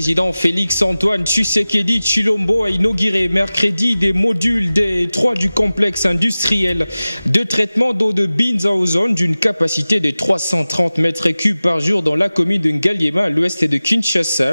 président Félix-Antoine Tshisekedi Tshilombo a inauguré mercredi des modules des 3 du complexe industriel de traitement d'eau de Binza Ozone d'une capacité de 330 mètres cubes par jour dans la commune de Ngaliema à l'ouest de Kinshasa.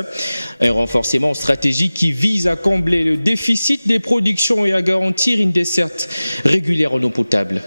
Un renforcement stratégique qui vise à combler le déficit des productions et à garantir une desserte régulière en eau potable.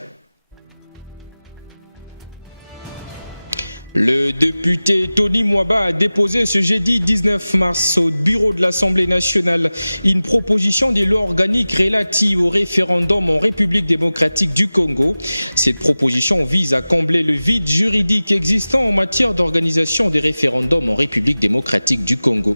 Le député Tony Mwaba a déposé ce jeudi 19 mars au bureau de l'Assemblée nationale une proposition de loi organique relative au référendum en République démocratique du Congo. Cette proposition vise à combler le vide juridique existant en matière d'organisation des référendums en République démocratique du Congo.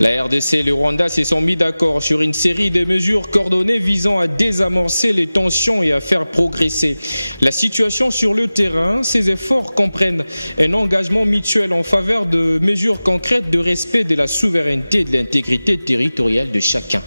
La RDC et le Rwanda se sont mis d'accord sur une série de mesures coordonnées visant à désamorcer les tensions et à faire progresser la situation sur le terrain. Ces efforts comprennent un engagement mutuel en faveur de mesures concrètes de respect de la souveraineté et de l'intégrité territoriale de chacun.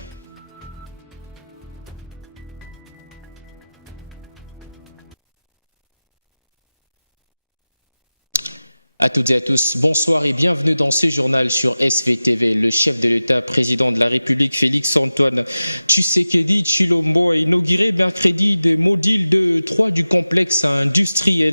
À toutes et à tous, bonsoir et bienvenue dans ce journal sur SVTV. Le chef de l'État, président de la République, Félix-Antoine Tshisekedi Tshilombo, a inauguré mercredi des modules de 3 du complexe industriel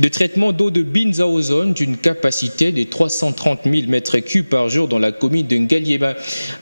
de traitement d'eau de Binza Ozone d'une capacité de 330 000 m3 par jour dans la commune de Ngaliema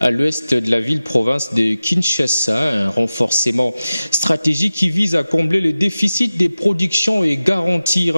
à l'ouest de la ville-province de Kinshasa. Un renforcement stratégique qui vise à combler le déficit des productions et garantir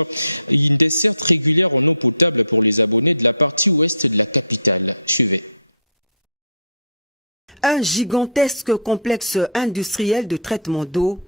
une desserte régulière en eau potable pour les abonnés de la partie ouest de la capitale. Suivez. Un gigantesque complexe industriel de traitement d'eau.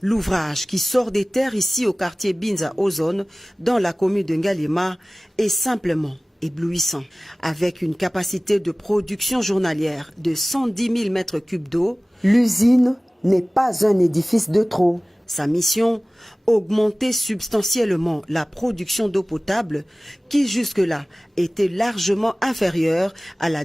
L'ouvrage qui sort des terres ici au quartier Binza Ozone, dans la commune de Ngaliema, est simplement éblouissant. Avec une capacité de production journalière de 110 000 m3 d'eau, l'usine n'est pas un édifice de trop. Sa mission, augmenter substantiellement la production d'eau potable qui jusque-là était largement inférieure à la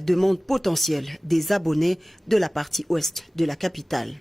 demande potentielle des abonnés de la partie ouest de la capitale.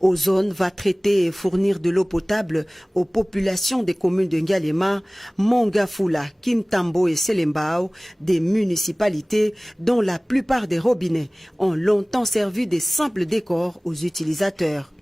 Ozone va traiter et fournir de l'eau potable aux populations des communes de Ngaliema, Mongafula, Kimtambo et Selembao, des municipalités dont la plupart des robinets ont longtemps servi de simples décors aux utilisateurs.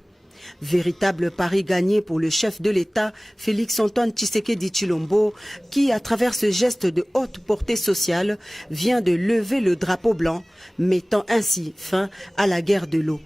Véritable pari gagné pour le chef de l'État, Félix-Antoine Tshisekedi Tshilombo, qui, à travers ce geste de haute portée sociale, vient de lever le drapeau blanc, mettant ainsi fin à la guerre de l'eau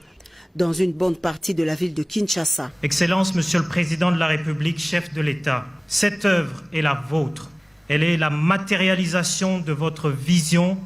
dans une bonne partie de la ville de Kinshasa. Excellence, Monsieur le Président de la République, chef de l'État, cette œuvre est la vôtre. Elle est la matérialisation de votre vision.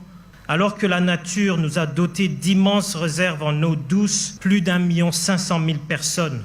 Alors que la nature nous a doté d'immenses réserves en eau douce, plus d'1 500 000 personnes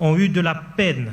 ont eu de la peine,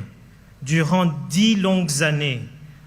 durant 10 longues années,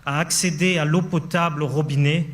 à accéder à l'eau potable au robinet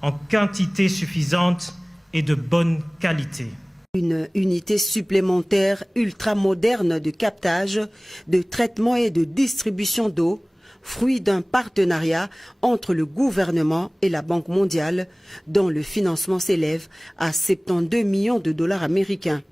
en quantité suffisante et de bonne qualité. Une unité supplémentaire ultra-moderne de captage, de traitement et de distribution d'eau, fruit d'un partenariat entre le gouvernement et la Banque mondiale, dont le financement s'élève à 72 millions de dollars américains.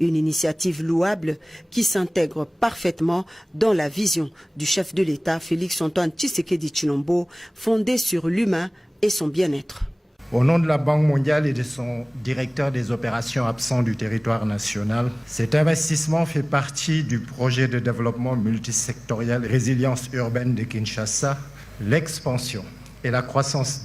Une initiative louable qui s'intègre parfaitement dans la vision du chef de l'État, Félix-Antoine Tshisekedi Tshilombo, fondée sur l'humain et son bien-être. Au nom de la Banque mondiale et de son directeur des opérations absent du territoire national, cet investissement fait partie du projet de développement multisectoriel Résilience urbaine de Kinshasa. L'expansion et la croissance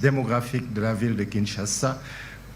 démographique de la ville de Kinshasa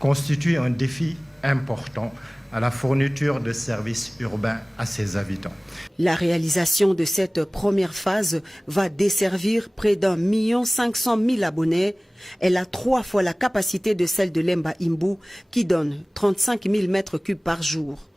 constituent un défi important à la fourniture de services urbains à ses habitants. La réalisation de cette première phase va desservir près d'1 500 000 abonnés. Elle a 3 fois la capacité de celle de Lemba Imbu qui donne 35 000 m3 par jour.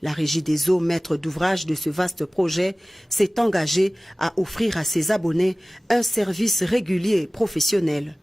La Régie des eaux, maître d'ouvrage de ce vaste projet, s'est engagée à offrir à ses abonnés un service régulier et professionnel.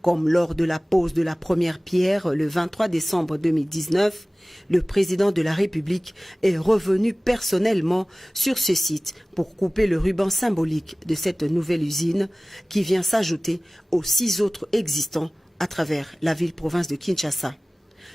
Comme lors de la pose de la première pierre le 23 décembre 2019, le président de la République est revenu personnellement sur ce site pour couper le ruban symbolique de cette nouvelle usine qui vient s'ajouter aux 6 autres existants à travers la ville-province de Kinshasa.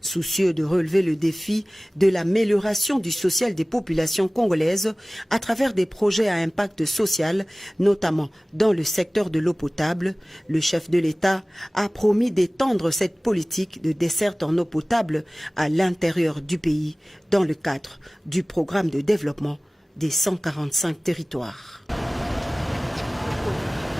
Soucieux de relever le défi de l'amélioration du social des populations congolaises à travers des projets à impact social, notamment dans le secteur de l'eau potable, le chef de l'État a promis d'étendre cette politique de desserte en eau potable à l'intérieur du pays dans le cadre du programme de développement des 145 territoires.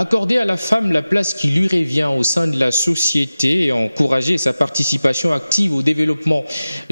Accorder à la femme la place qui lui revient au sein de la société et encourager sa participation active au développement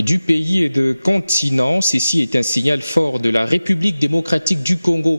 du pays et de continent. Ceci est un signal fort de la République démocratique du Congo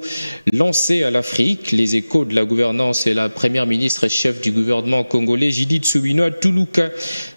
lancé à l'Afrique. Les échos de la gouvernance et la première ministre et chef du gouvernement congolais, Judith Suminwa Tuluka,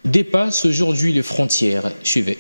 dépassent aujourd'hui les frontières. Suivez.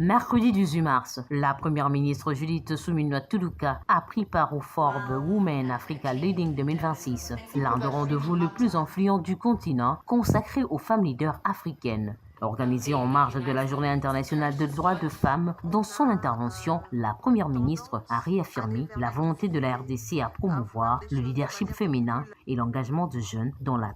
Mercredi 18 mars, la première ministre Judith Suminwa Tuluka a pris part au Forbes Women Africa Leading 2026, l'un des rendez-vous les plus influents du continent consacré aux femmes leaders africaines. Organisé en marge de la Journée internationale des droits de femmes, dans son intervention, la première ministre a réaffirmé la volonté de la RDC à promouvoir le leadership féminin et l'engagement de jeunes dans la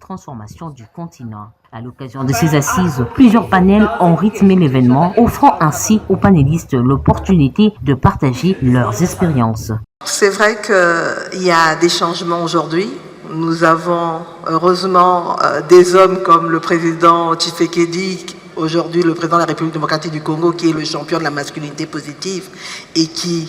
transformation du continent. À l'occasion de ces assises, plusieurs panels ont rythmé l'événement, offrant ainsi aux panélistes l'opportunité de partager leurs expériences. C'est vrai qu'il y a des changements aujourd'hui. Nous avons heureusement des hommes comme le président Tshisekedi, aujourd'hui le président de la République démocratique du Congo, qui est le champion de la masculinité positive et qui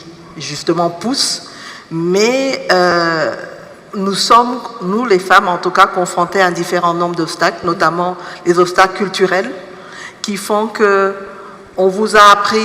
justement pousse. Mais nous sommes, nous les femmes en tout cas, confrontées à un différent nombre d'obstacles, notamment les obstacles culturels qui font que on vous a appris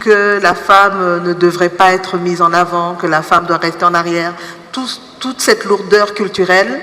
que la femme ne devrait pas être mise en avant, que la femme doit rester en arrière. Toute cette lourdeur culturelle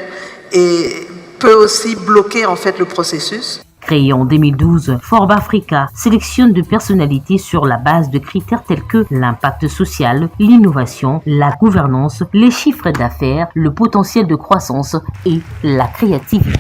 peut aussi bloquer en fait le processus. Créé en 2012, Forbes Africa sélectionne des personnalités sur la base de critères tels que l'impact social, l'innovation, la gouvernance, les chiffres d'affaires, le potentiel de croissance et la créativité.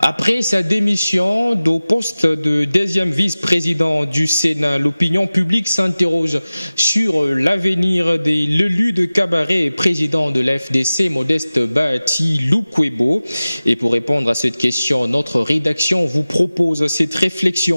Après sa démission au poste de deuxième vice-président du Sénat, l'opinion publique s'interroge sur l'avenir de l'élu de Cabaret et président de l'FDC, Modeste Bahati Lukwebo. Et pour répondre à cette question, notre rédaction vous propose cette réflexion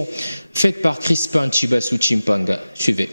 faite par Crispin Chibasu Chimpanga. Suivez.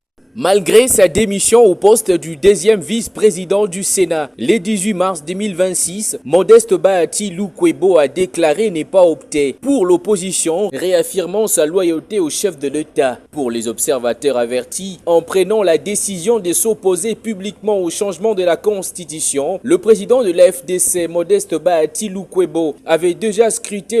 Malgré sa démission au poste du deuxième vice-président du Sénat, le 18 mars 2026, Modeste Bahati Lukwebo a déclaré ne pas opter pour l'opposition, réaffirmant sa loyauté au chef de l'État. Pour les observateurs avertis, en prenant la décision de s'opposer publiquement au changement de la Constitution, le président de l'FDC, Modeste Bahati Lukwebo, avait déjà scruté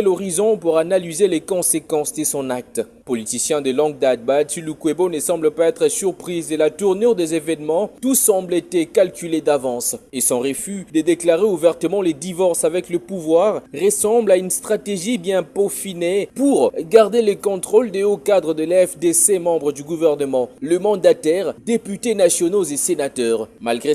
l'horizon pour analyser les conséquences de son acte. Politicien de longue date, Bahati Lukwebo ne semble pas être surpris de la tournure des événements. Tout semble être calculé d'avance. Et son refus de déclarer ouvertement les divorces avec le pouvoir ressemble à une stratégie bien peaufinée pour garder le contrôle des hauts cadres de l'FDC, membres du gouvernement, le mandataire, députés nationaux et sénateurs. Malgré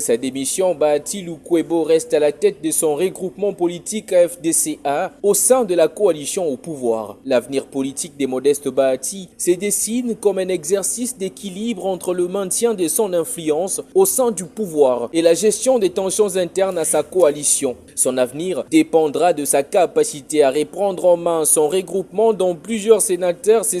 sa démission, Bahati Lukwebo reste à la tête de son regroupement politique AFDCA au sein de la coalition au pouvoir. L'avenir politique des Modeste Bahati se dessine comme un exercice d'équilibre entre le maintien de son influence au sein du pouvoir et la gestion des tensions internes à sa coalition. Son avenir dépendra de sa capacité à reprendre en main son regroupement dont plusieurs sénateurs se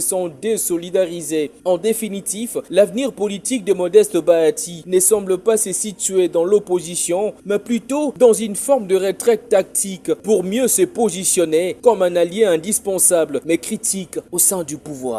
sont désolidarisés. En définitive, l'avenir politique de Modeste Bahati ne semble pas se situer dans l'opposition, mais plutôt dans une forme de retraite tactique pour mieux se positionner comme un allié indispensable mais critique au sein du pouvoir.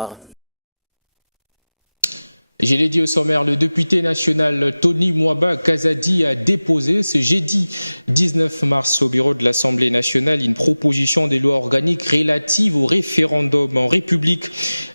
Je l'ai dit au sommaire, le député national Tony Mwaba Kazadi a déposé ce jeudi 19 mars au bureau de l'Assemblée nationale une proposition de loi organique relative au référendum en République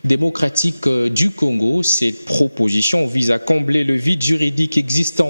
démocratique du Congo. Cette proposition vise à combler le vide juridique existant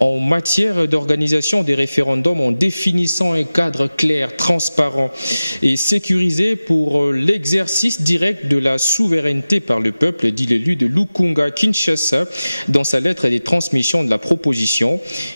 en matière d'organisation des référendums en définissant un cadre clair, transparent et sécurisé pour l'exercice direct de la souveraineté par le peuple, dit l'élu de Lukunga Kinshasa. Kinshasa dans sa lettre de transmission de la proposition.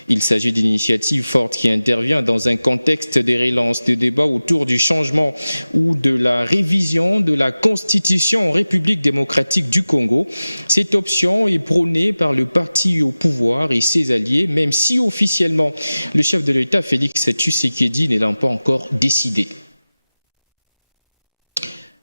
Il s'agit d'une initiative forte qui intervient dans un contexte de relance de débats autour du changement ou de la révision de la Constitution en République démocratique du Congo. Cette option est prônée par le parti au pouvoir et ses alliés, même si officiellement le chef de l'État Félix Tshisekedi ne l'a pas encore décidé.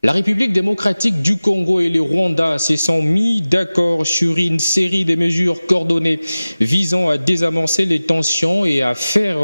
La République démocratique du Congo et le Rwanda se sont mis d'accord sur une série de mesures coordonnées visant à désamorcer les tensions et à faire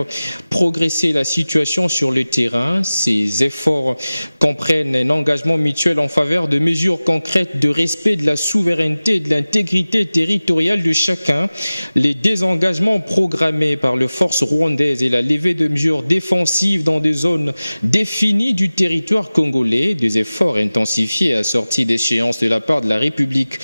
progresser la situation sur le terrain. Ces efforts comprennent un engagement mutuel en faveur de mesures concrètes de respect de la souveraineté et de l'intégrité territoriale de chacun, les désengagements programmés par les forces rwandaises et la levée de mesures défensives dans des zones définies du territoire congolais, des efforts intensifiés assortis d'échéances de la part de la République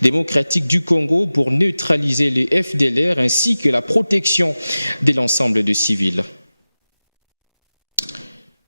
démocratique du Congo pour neutraliser les FDLR ainsi que la protection de l'ensemble des civils.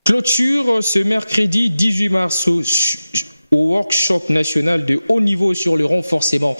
Clôture ce mercredi 18 mars au workshop national de haut niveau sur le renforcement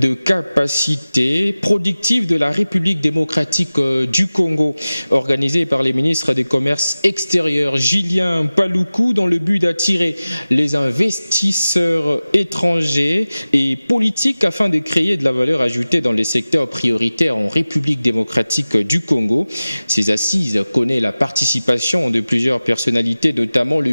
de capacités productives de la République démocratique du Congo, organisé par les ministres des Commerces extérieurs Julien Paluku dans le but d'attirer les investisseurs étrangers et politiques afin de créer de la valeur ajoutée dans les secteurs prioritaires en République démocratique du Congo. Ces assises connaissent la participation de plusieurs personnalités, notamment le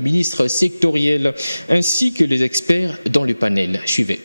ministre sectoriel ainsi que les experts dans le panel. Suivez.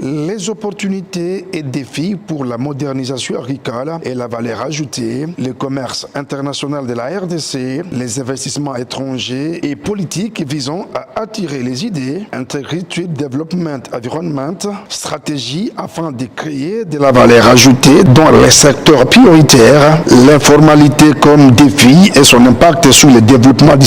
Les opportunités et défis pour la modernisation agricole et la valeur ajoutée, le commerce international de la RDC, les investissements étrangers et politiques visant à attirer les idées, Integrated Development Environment, stratégie afin de créer de la valeur ajoutée dans les secteurs prioritaires, l'informalité comme défi et son impact sur le développement du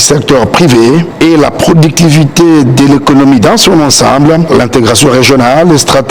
secteur privé et la productivité de l'économie dans son ensemble, l'intégration régionale, stratégie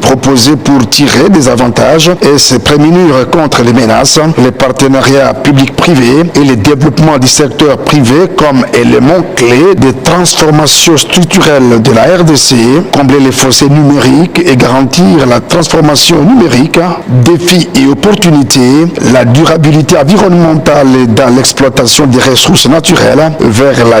proposée pour tirer des avantages et se prémunir contre les menaces, les partenariats publics-privés et le développement du secteur privé comme élément clé des transformations structurelles de la RDC, combler les fossés numériques et garantir la transformation numérique, défis et opportunités, la durabilité environnementale dans l'exploitation des ressources naturelles vers la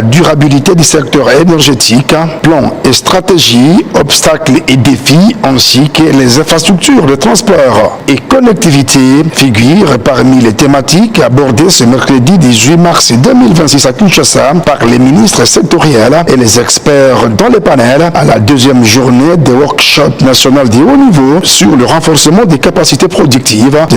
durabilité du secteur énergétique, plan et stratégie, obstacles et défis ainsi que les infrastructures de transport et connectivité figurent parmi les thématiques abordées ce mercredi 18 mars 2026 à Kinshasa par les ministres sectoriels et les experts dans le panel à la deuxième journée des workshops nationaux de haut niveau sur le renforcement des capacités productives de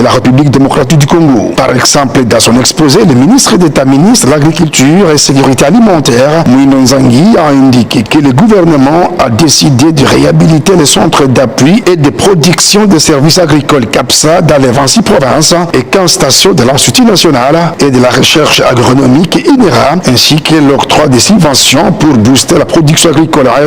la République démocratique du Congo. Par exemple, dans son exposé, le ministre d'État, ministre de l'Agriculture et Sécurité alimentaire, Mwino Nzangi, a indiqué que le gouvernement a décidé de réhabiliter les centres d'appui et de production des services agricoles CAPSA dans les 26 provinces et 15 stations de l'Institut national et de la recherche agronomique INERA, ainsi que l'octroi des subventions pour booster la production agricole à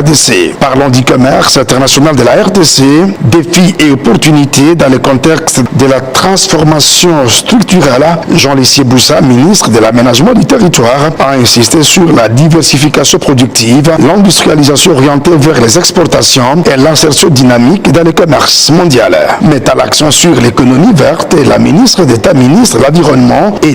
RDC. Parlons du commerce international de la RDC, défis et opportunités dans le contexte de la transformation structurelle. Jean-Lucier Boussa, ministre de l'aménagement du territoire, a insisté sur la diversification productive, l'industrialisation orientée vers les exportations et l'insertion dynamique dans le commerce mondial. Mettant l'accent sur l'économie verte, la ministre d'État, ministre de l'Environnement et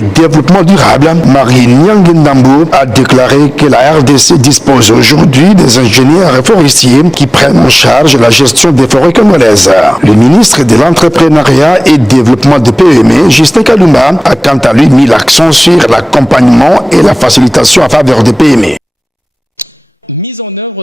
Développement durable, Marie Nyangendambo, a déclaré que la RDC dispose aujourd'hui des ingénieurs forestiers qui prennent en charge la gestion des forêts congolaises. Le ministre de l'Entrepreneuriat et Développement de PME, Justin Kalumba, a quant à lui mis l'accent sur l'accompagnement et la facilitation en faveur des PME.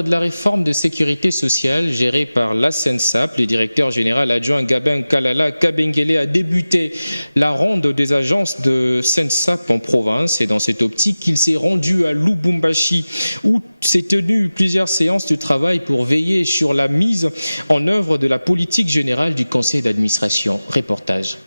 De la réforme de sécurité sociale gérée par la SENSAP, le directeur général adjoint Gabin Kalala Kabengele a débuté la ronde des agences de SENSAP en province et dans cette optique, il s'est rendu à Lubumbashi où s'est tenu plusieurs séances de travail pour veiller sur la mise en œuvre de la politique générale du conseil d'administration. Reportage.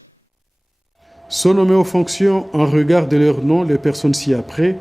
Sont nommés aux fonctions en regard de leur nom les personnes ci-après.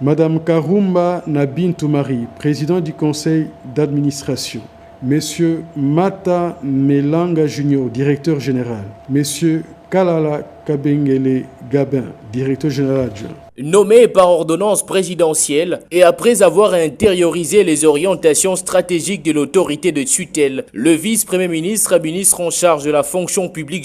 Madame Karumba Nabintou Marie, président du conseil d'administration. Monsieur Mata Melanga Junior, directeur général. Monsieur Kalala Kabengele Gabin, directeur général adjoint. Nommé par ordonnance présidentielle et après avoir intériorisé les orientations stratégiques de l'autorité de tutelle, le vice-premier ministre en charge de la fonction publique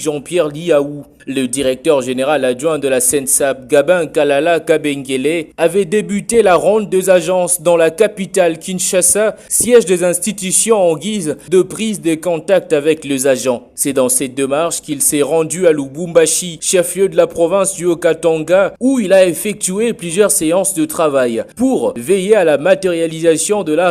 Jean-Pierre Liaou, le directeur général adjoint de la SENSAP, Gabin Kalala Kabengele, avait débuté la ronde des agences dans la capitale Kinshasa, siège des institutions en guise de prise de contact avec les agents. C'est dans cette démarche qu'il s'est rendu à Lubumbashi, chef-lieu de la province du Haut-Katanga, où il a effectué plusieurs séances de travail pour veiller à la matérialisation de la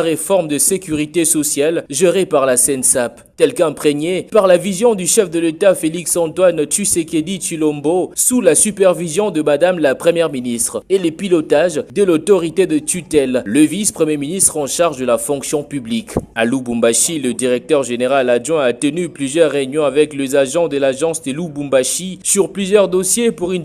réforme de sécurité sociale gérée par la SENSAP, tel qu'imprégné par la vision du chef de l'État Félix-Antoine Tshisekedi Tshilombo sous la supervision de Madame la Première ministre et le pilotage de l'autorité de tutelle, le vice-premier ministre en charge de la fonction publique. À Lubumbashi, le directeur général adjoint a tenu plusieurs réunions avec les agents de l'agence de Lubumbashi sur plusieurs dossiers pour une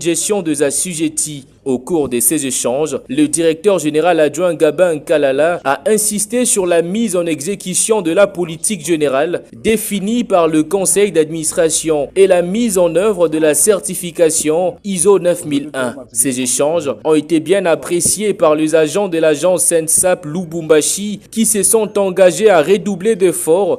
gestion des assujettis. Au cours de ces échanges, le directeur général adjoint Gabin Kalala a insisté sur la mise en exécution de la politique générale définie par le conseil d'administration et la mise en œuvre de la certification ISO 9001. Ces échanges ont été bien appréciés par les agents de l'agence SENSAP Lubumbashi qui se sont engagés à redoubler d'efforts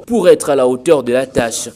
pour être à la hauteur de la tâche.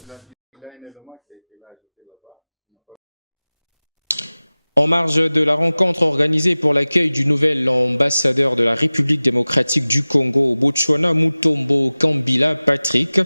En marge de la rencontre organisée pour l'accueil du nouvel ambassadeur de la République démocratique du Congo au Botswana, Mutombo Kambila Patrick,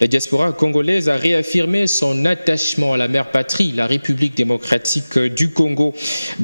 la diaspora congolaise a réaffirmé son attachement à la mère patrie, la République démocratique du Congo.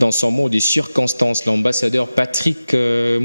Dans son mot de circonstance, l'ambassadeur Patrick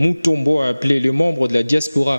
Mutombo a appelé les membres de la diaspora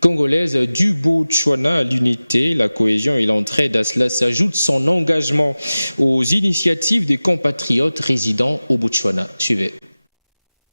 congolaise du Botswana à l'unité, la cohésion et l'entraide. À cela s'ajoute son engagement aux initiatives des compatriotes résidant au Botswana. Suivez.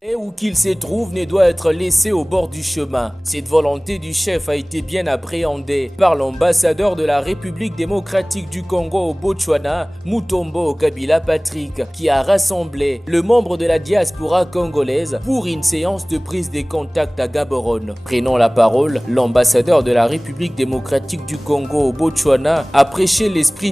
Et où qu'il se trouve ne doit être laissé au bord du chemin. Cette volonté du chef a été bien appréhendée par l'ambassadeur de la République démocratique du Congo au Botswana, Mutombo Kambila Patrick, qui a rassemblé le membre de la diaspora congolaise pour une séance de prise de contact à Gaborone. Prenant la parole, l'ambassadeur de la République démocratique du Congo au Botswana a prêché l'esprit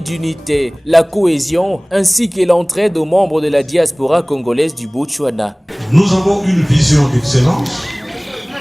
d'unité, la cohésion ainsi que l'entraide aux membres de la diaspora congolaise du Botswana. Nous avons une vision d'excellence.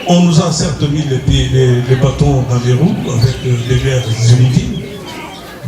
On nous a certes mis les bâtons dans les roues avec les verres inutiles.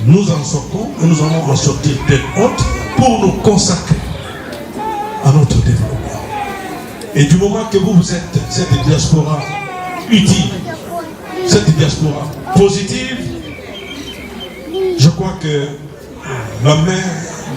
Nous en sortons et nous allons en sortir tête haute pour nous consacrer à notre développement. Et du moment que vous êtes cette diaspora utile, cette diaspora positive, je crois que la main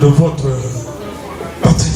de votre patrie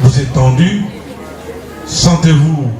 vous est tendue. Sentez-vous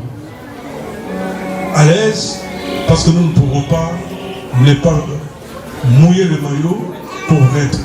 à l'aise parce que nous ne pourrons pas mouiller le maillot pour mettre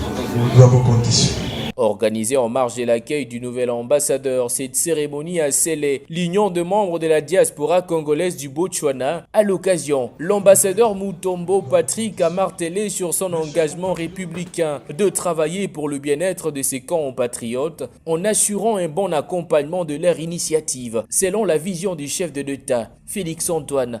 dans vos conditions. Organisée en marge de l'accueil du nouvel ambassadeur, cette cérémonie a scellé l'union de membres de la diaspora congolaise du Botswana. À l'occasion, l'ambassadeur Mutombo Patrick a martelé sur son engagement républicain de travailler pour le bien-être de ses compatriotes en assurant un bon accompagnement de leur initiative, selon la vision du chef de l'État, Félix-Antoine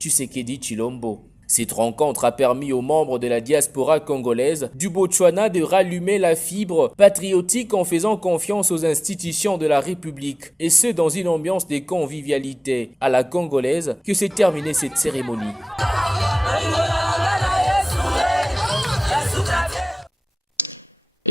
Tshisekedi Tshilombo. Cette rencontre a permis aux membres de la diaspora congolaise du Botswana de rallumer la fibre patriotique en faisant confiance aux institutions de la République, et ce dans une ambiance de convivialité à la congolaise que s'est terminée cette cérémonie.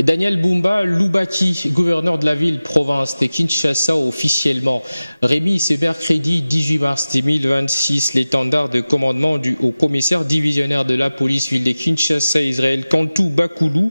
Daniel Bumba Lubaki, gouverneur de la ville-province de Kinshasa, officiellement remis ce mercredi 18 mars 2026 l'étendard de commandement du haut-commissaire divisionnaire de la police ville de Kinshasa, Israël Kantou Bakoulou.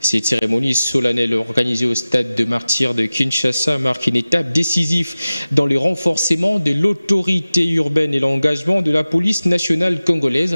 Cette cérémonie solennelle organisée au stade de martyrs de Kinshasa marque une étape décisive dans le renforcement de l'autorité urbaine et l'engagement de la police nationale congolaise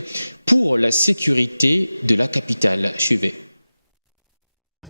pour la sécurité de la capitale. Suivez.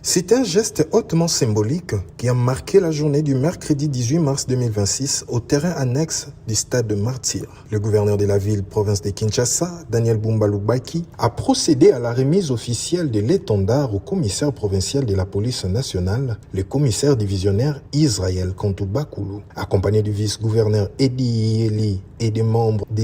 C'est un geste hautement symbolique qui a marqué la journée du mercredi 18 mars 2026 au terrain annexe du stade de Martyrs. Le gouverneur de la ville, province de Kinshasa, Daniel Bumba Lubaki, a procédé à la remise officielle de l'étendard au commissaire provincial de la police nationale, le commissaire divisionnaire Israël Kantou Bakoulou, accompagné du vice-gouverneur Edi Yeli et des membres de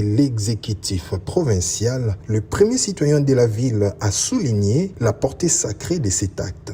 l'exécutif provincial. Le premier citoyen de la ville a souligné la portée sacrée de cet acte.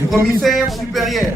Le commissaire supérieur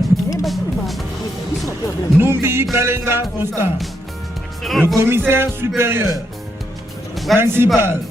Numbi Kalenga Constant, le commissaire supérieur principal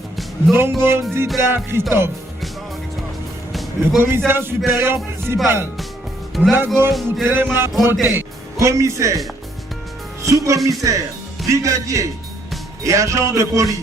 Longo Zita Christophe, le commissaire supérieur principal Mulago Mutelema Proté, commissaire, sous-commissaire, brigadier et agent de police.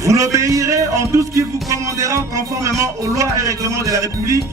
Vous l'obéirez en tout ce qu'il vous commandera conformément aux lois et règlements de la République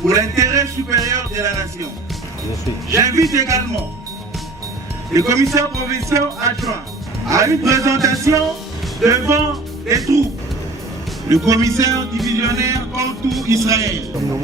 pour l'intérêt supérieur de la nation. J'invite également le commissaire provincial adjoint à une présentation devant les troupes. Le commissaire divisionnaire Kantou Israël.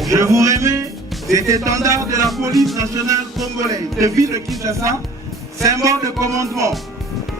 Je vous remets cet étendard de la police nationale congolaise de ville de Kinshasa, symbole de commandement,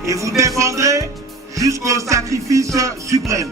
et vous défendrez jusqu'au sacrifice suprême.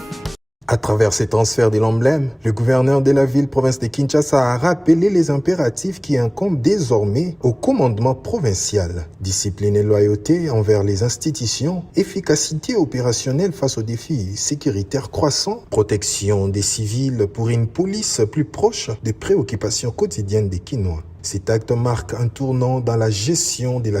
À travers ces transferts de l'emblème, le gouverneur de la ville-province de Kinshasa a rappelé les impératifs qui incombent désormais au commandement provincial. Discipline et loyauté envers les institutions, efficacité opérationnelle face aux défis sécuritaires croissants, protection des civils pour une police plus proche des préoccupations quotidiennes des Kinois. Cet acte marque un tournant dans la gestion de la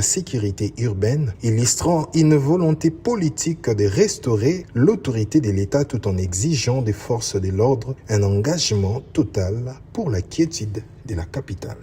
sécurité urbaine, illustrant une volonté politique de restaurer l'autorité de l'État tout en exigeant des forces de l'ordre un engagement total pour la quiétude de la capitale.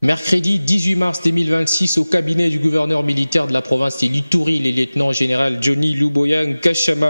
Mercredi 18 mars 2026, au cabinet du gouverneur militaire de la province d'Ituri, le lieutenant général Johnny Luboya Nkashama,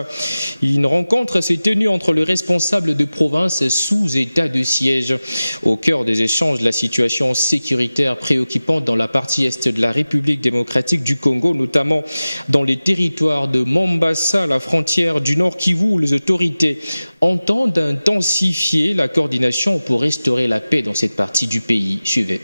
une rencontre s'est tenue entre le responsable de province sous état de siège. Au cœur des échanges, la situation sécuritaire préoccupante dans la partie est de la République démocratique du Congo, notamment dans les territoires de Mombasa, la frontière du Nord Kivu, où les autorités entendent intensifier la coordination pour restaurer la paix dans cette partie du pays. Suivez.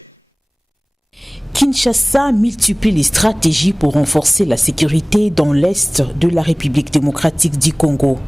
Kinshasa multiplie les stratégies pour renforcer la sécurité dans l'est de la République démocratique du Congo.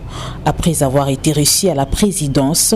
Après avoir été reçu à la présidence,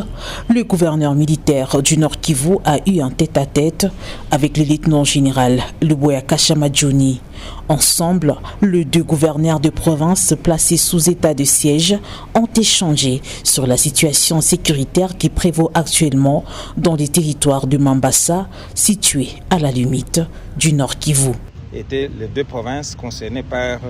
le gouverneur militaire du Nord Kivu a eu un tête-à-tête avec le lieutenant général Luboya Nkashama Johnny. Ensemble, les deux gouverneurs de province placés sous état de siège ont échangé sur la situation sécuritaire qui prévaut actuellement dans les territoires de Mombasa, situés à la limite du Nord Kivu. Étaient les deux provinces concernées par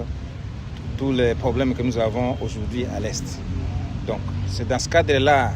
tous les problèmes que nous avons aujourd'hui à l'Est. Donc, c'est dans ce cadre-là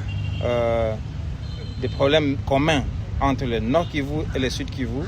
des problèmes communs entre le Nord Kivu et le Sud Kivu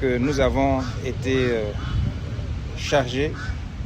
que nous avons été chargé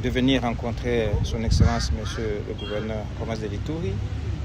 de venir rencontrer son Excellence, Monsieur le gouverneur de la province de l'Ituri,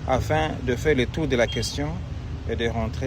afin de faire le tour de la question et de rendre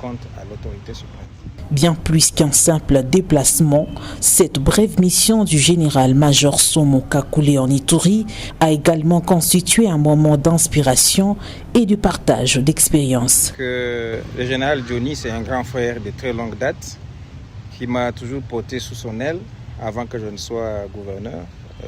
compte à l'autorité suprême. Bien plus qu'un simple déplacement, cette brève mission du général-major Somo Kakule en Ituri a également constitué un moment d'inspiration et de partage d'expériences. Le général Johnny, c'est un grand frère de très longue date qui m'a toujours porté sous son aile avant que je ne sois gouverneur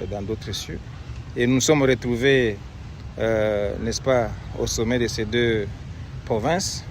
dans d'autres cieux. Et nous nous sommes retrouvés, n'est-ce pas, au sommet de ces deux provinces.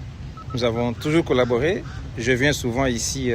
Nous avons toujours collaboré. Je viens souvent ici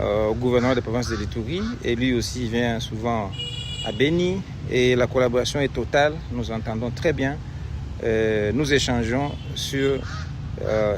au gouvernement de la province de l'Ituri et lui aussi vient souvent à Beni. Et la collaboration est totale, nous entendons très bien. Nous échangeons sur,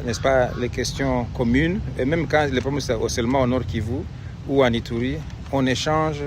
n'est-ce pas, les questions communes. Et même quand les problèmes sont seulement au Nord Kivu ou en Ituri, on échange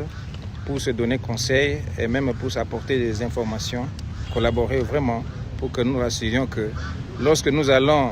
pour se donner conseil et même pour s'apporter des informations, collaborer vraiment pour que nous assurions que lorsque nous allons,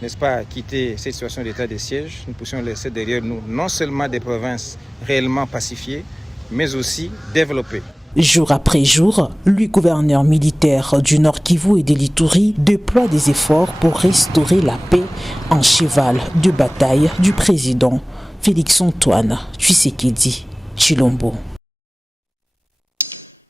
n'est-ce pas, quitter cette situation d'état de siège, nous puissions laisser derrière nous non seulement des provinces réellement pacifiées, mais aussi développées. Jour après jour, le gouverneur militaire du Nord Kivu et de l'Ituri déploie des efforts pour restaurer la paix en cheval de bataille du président Félix-Antoine Tshisekedi Tshilombo.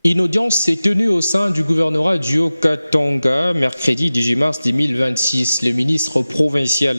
Une audience s'est tenue au sein du gouvernorat du Haut-Katanga mercredi 18 mars 2026. Le ministre provincial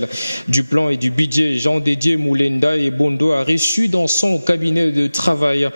du plan et du budget, Jean-Dédié Moulenda et Bondo, a reçu dans son cabinet de travail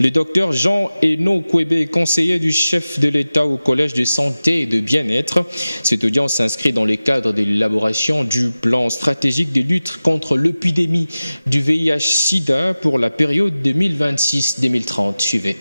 le docteur Jean-Eno Kwebe, conseiller du chef de l'État au Collège de santé et de bien-être. Cette audience s'inscrit dans le cadre de l'élaboration du plan stratégique de lutte contre l'épidémie du VIH-Sida pour la période 2026-2030. Suivez.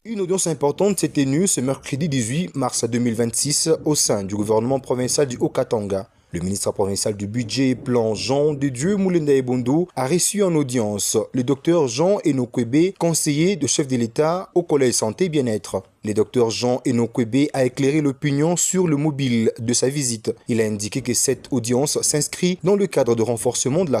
Une audience importante s'est tenue ce mercredi 18 mars 2026 au sein du gouvernement provincial du Haut-Katanga. Le ministre provincial du budget et plan Jean de Dieu Moulenda Ebondo a reçu en audience le docteur Jean Enokwebe, conseiller de chef de l'État au Collège Santé Bien-être. Le docteur Jean Enokwebe a éclairé l'opinion sur le mobile de sa visite. Il a indiqué que cette audience s'inscrit dans le cadre de renforcement de la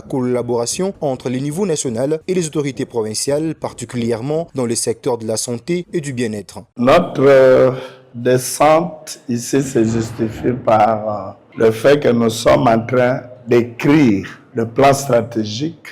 collaboration entre les niveaux national et les autorités provinciales, particulièrement dans le secteur de la santé et du bien-être. Notre descente ici se justifie par le fait que nous sommes en train d'écrire le plan stratégique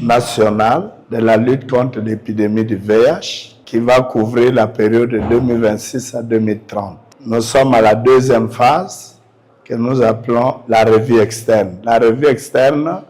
national de la lutte contre l'épidémie du VIH qui va couvrir la période de 2026 à 2030. Nous sommes à la deuxième phase que nous appelons la revue externe. La revue externe,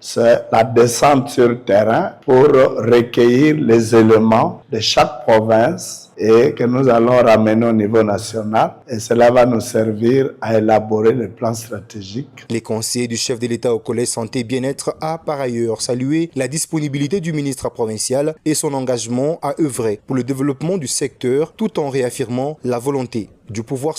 c'est la descente sur le terrain pour recueillir les éléments de chaque province et que nous allons ramener au niveau national. Et cela va nous servir à élaborer le plan stratégique. Les conseillers du chef de l'État au Collège Santé et Bien-être a par ailleurs salué la disponibilité du ministre provincial et son engagement à œuvrer pour le développement du secteur tout en réaffirmant la volonté du pouvoir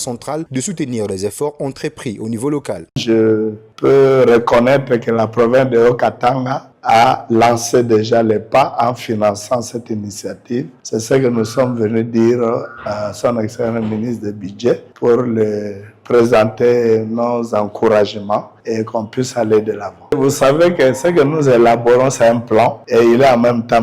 central de soutenir les efforts entrepris au niveau local. Je peux reconnaître que la province de Haut-Katanga a lancé déjà les pas en finançant cette initiative. C'est ce que nous sommes venus dire à son excellent ministre du budget pour le présenter nos encouragements et qu'on puisse aller de l'avant. Vous savez que ce que nous élaborons, c'est un plan et il est en même temps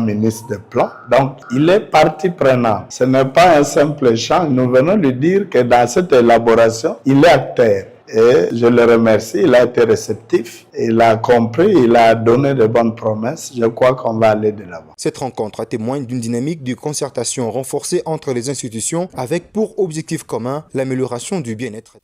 ministre de plan. Donc, il est partie prenante. Ce n'est pas un simple échange. Nous venons lui dire que dans cette élaboration, il est acteur. Et je le remercie, il a été réceptif, il a compris, il a donné de bonnes promesses. Je crois qu'on va aller de l'avant. Cette rencontre témoigne d'une dynamique de concertation renforcée entre les institutions avec pour objectif commun l'amélioration du bien-être.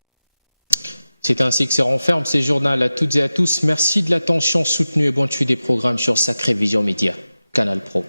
C'est ainsi que se renferme ces journaux à toutes et à tous. Merci de l'attention soutenue et bonne suite des programmes sur Sacré Vision Média, Canal Pro.